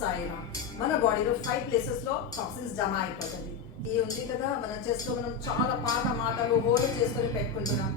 సాయిరామ్. మన బాడీలో 5 ప్లేసెస్లో టాక్సిన్స్ జమ అయిపోతుంది. ఇది ఉంది కదా మన చెస్ట్లో మనం చాలా పాత మాటలు హోల్డ్ చేసుకొని పెట్టుకుంటున్నాం.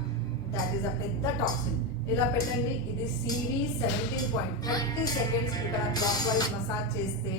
దాట్ ఈస్ అ పెద్ద టాక్సిన్. ఇలా పెట్టండి. ఇది CV 17.30 సెకండ్స్ ఇక్కడ క్లాక్ వైజ్ మసాజ్ చేస్తే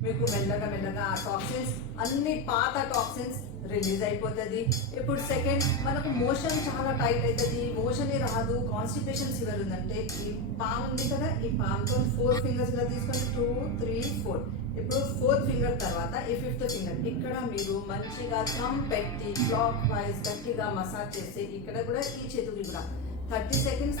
మీకు మెల్లగా మెల్లగా ఆ టాక్సిన్స్ అన్ని పాత టాక్సిన్స్ రిలీజ్ అయిపోతుంది. ఇప్పుడు సెకండ్ మనకు మోషన్ చాలా టైట్ అవుతుంది, మోషన్ రాదు, కాన్స్టిపేషన్ ఫీవర్ ఉందంటే ఈ పామ్ ఉంది కదా, ఈ పామ్తో 4 ఫింగర్స్ ఇలా తీసుకొని 2, 3, 4. ఇప్పుడు 4th ఫింగర్ తర్వాత ఈ 5th ఫింగర్ ఇక్కడ మీరు మంచిగా థంబ్ పెట్టి క్లాక్ వైజ్ గట్టిగా మసాజ్ చేస్తే ఇక్కడ కూడా ఈ చేతుకి కూడా 30 సెకండ్స్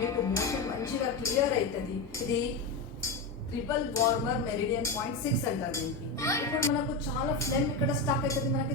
మీకు మోషన్ మంచిగా క్లియర్ అవుతుంది. ఇది ట్రిపుల్ వార్మర్ మెరిడియన్ 0.6 అంటారు దీనికి. ఇప్పుడు మనకు చాలా ఫ్లెమ్ ఇక్కడ స్టక్ అవుతుంది, మనకి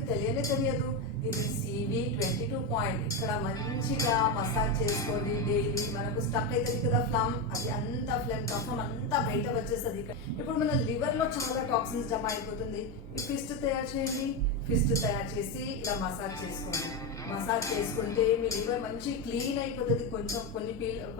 తెలియదు. ఇది CV 22 ఇక్కడ మంచిగా మసాజ్ చేసుకోండి డైలీ. మనకు స్టక్ అవుతుంది కదా ఫ్లమ్, అది అంతా ఫ్లెమ్ కఫం అంతా బయట వచ్చేస్తుంది. ఇప్పుడు మన లివర్ లో చాలా టాక్సిన్స్ జమ అయిపోతుంది. ఈ ఫిస్ట్ తయారు చేయండి. ఫిస్ట్ తయారు చేసి ఇలా మసాజ్ చేసుకోండి. మసాజ్ చేసుకుంటే మీ లివర్ మంచి క్లీన్ అయిపోతుంది.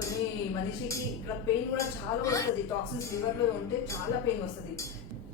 కొన్ని మనిషికి ఇక్కడ పెయిన్ కూడా చాలా వస్తుంది. టాక్సిన్స్ లివర్ లో ఉంటే చాలా పెయిన్ వస్తుంది.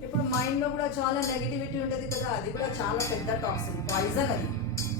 ఇప్పుడు మైండ్ లో కూడా చాలా నెగిటివిటీ ఉంటుంది కదా, అది కూడా చాలా పెద్ద టాక్సిన్, పాయిజన్ అది.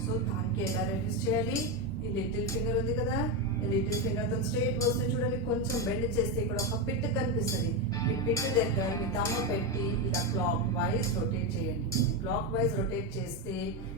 సో దానికి ఎలా రెడ్యూస్ చేయాలి? ఈ లిటిల్ ఫింగర్ ఉంది కదా, ఈ లిటిల్ ఫింగర్ తో స్ట్రైట్ వస్తే చూడండి, కొంచెం బెండ్ చేస్తే ఇక్కడ ఒక పిట్ కనిపిస్తుంది. ఈ పిట్ దగ్గర మీ తమ్ము పెట్టి ఇలా క్లాక్ వైజ్ రొటేట్ చేయండి. క్లాక్ వైజ్ రొటేట్ చేస్తే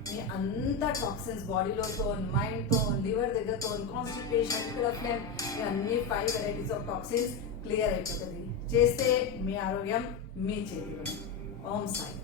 మీ అంతా టాక్సిన్స్ బాడీలో మైండ్ తో లివర్ దగ్గరతో కాన్స్టిపేషన్ ఇక్కడ ఫ్లేమ్ అన్ని 5 వెరైటీస్ ఆఫ్ టాక్సిన్స్ క్లియర్ అయిపోతుంది. చేస్తే మీ ఆరోగ్యం మీ చేతిలో. ఓం సాయి.